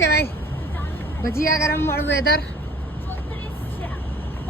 કહેવાય ભજીયા ગરમ વાળું વેધર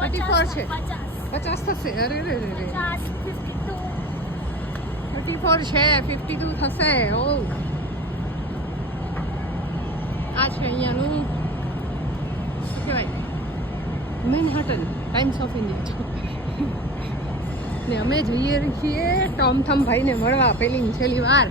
34 છે 50 થશે અરે રે રે રે 34 છે 52 થશે ઓ આ છે અહીંયાનું શું કહેવાય મેનહટન ટાઈમ્સ ઓફ ઇન્ડિયા ને અમે જઈએ છીએ ટોમથમ ભાઈને મળવા પહેલી છેલ્લી વાર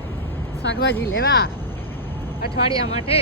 શાકભાજી લેવા અઠવાડિયા માટે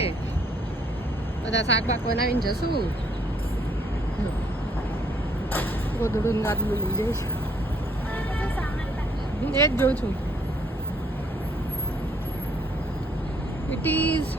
બધા શાકભાગ બનાવીને જશું ગોદડું ગાદડું લઈ જઈશ એ જ જોઉં છું ઇટ ઇઝ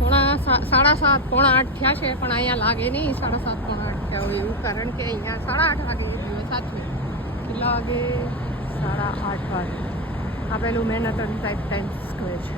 7:30 પોણા 8 થયા છે પણ અહીંયા લાગે નહીં 7:30 પોણા 8 થયા હોય એવું કારણ કે અહીંયા 8:30 વાગે દિવસ સાચવે કેટલા વાગે 8:30 વાગે આ પેલું મેનહટન ટાઈપ ટાઈમ્સ સ્ક્વેર છે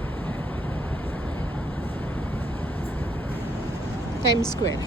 Times Square.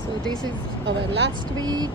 So this is our last week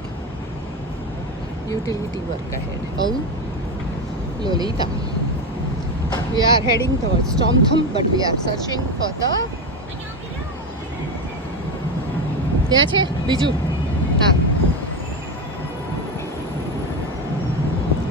utility work ahead. Oh, Lolita. We are heading towards Tomtham, but we are searching for the. ત્યાં છે બીજું હા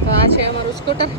તો આ છે અમારું સ્કૂટર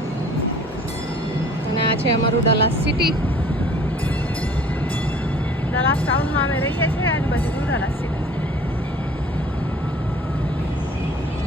અને આ છે અમારું ડલાસ સિટી ડલાસ ટાઉનમાં અમે રહીએ છીએ આજુબાજુ ડલાસ સિટી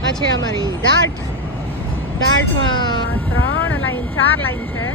આ છે અમારી ડાર્ટમાં 4 લાઈન છે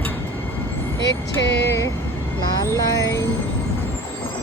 એક છે લાલ લાઈન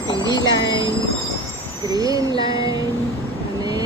પીળી લાઈન ગ્રીન લાઈન અને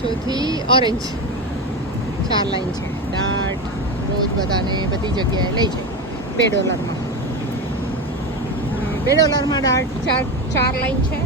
ચોથી ઓરેન્જ 4 લાઈન છે ડાર્ટ રોજ બધાને બધી જગ્યાએ લઈ જાય $2 ડાર્ટ 4 લાઈન છે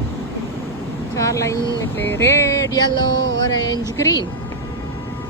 4 લાઈન એટલે રેડ યલો ઓરેન્જ ગ્રીન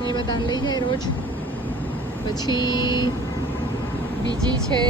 એ બધાને લઈ જાય રોજ પછી બીજી છે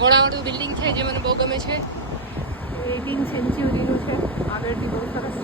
ઘોડાવાળું બિલ્ડિંગ છે જે મને બહુ ગમે છે 18th સેન્ચુરીનું છે આગળથી બહુ સરસ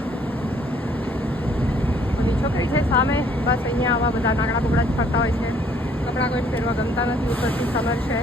અને છોકરી છે સામે બસ અહીંયા આવા બધા નાગડા બોગડા જ ફરતા હોય છે કપડાં કોઈ પહેરવા ગમતા નથી ઉપરથી સમર છે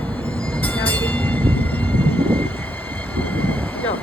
જો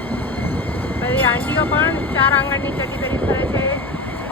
બધી આંટીઓ પણ 4 આંગણની ચટી પહેરી ફરે છે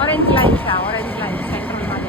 ઓરેન્જ લાઈન છે આ ઓરેન્જ લાઈન સેન્ટરમાં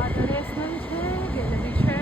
આ દરેસન છે ગેલેરી છે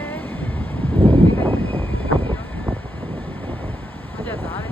મજા તો આવે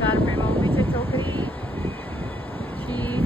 કાર્પેટમાં ઊભી છે છોકરી પછી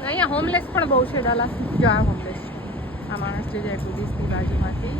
અહીંયા હોમલેસ પણ બહુ છે ડલાસ જો આ હોમલેસ આ માણસ જે જાય પોલીસની બાજુમાંથી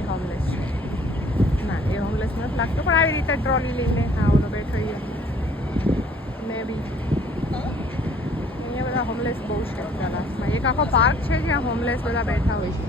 એ હોમલેસ છે ના એ હોમલેસ નથી લાગતો પણ આવી રીતે ટ્રોલી લઈને હા ઓલો બેઠો મે બી અહીંયા બધા હોમલેસ બહુ છે ડલાસમાં એક આખો પાર્ક છે જ્યાં હોમલેસ બધા બેઠા હોય છે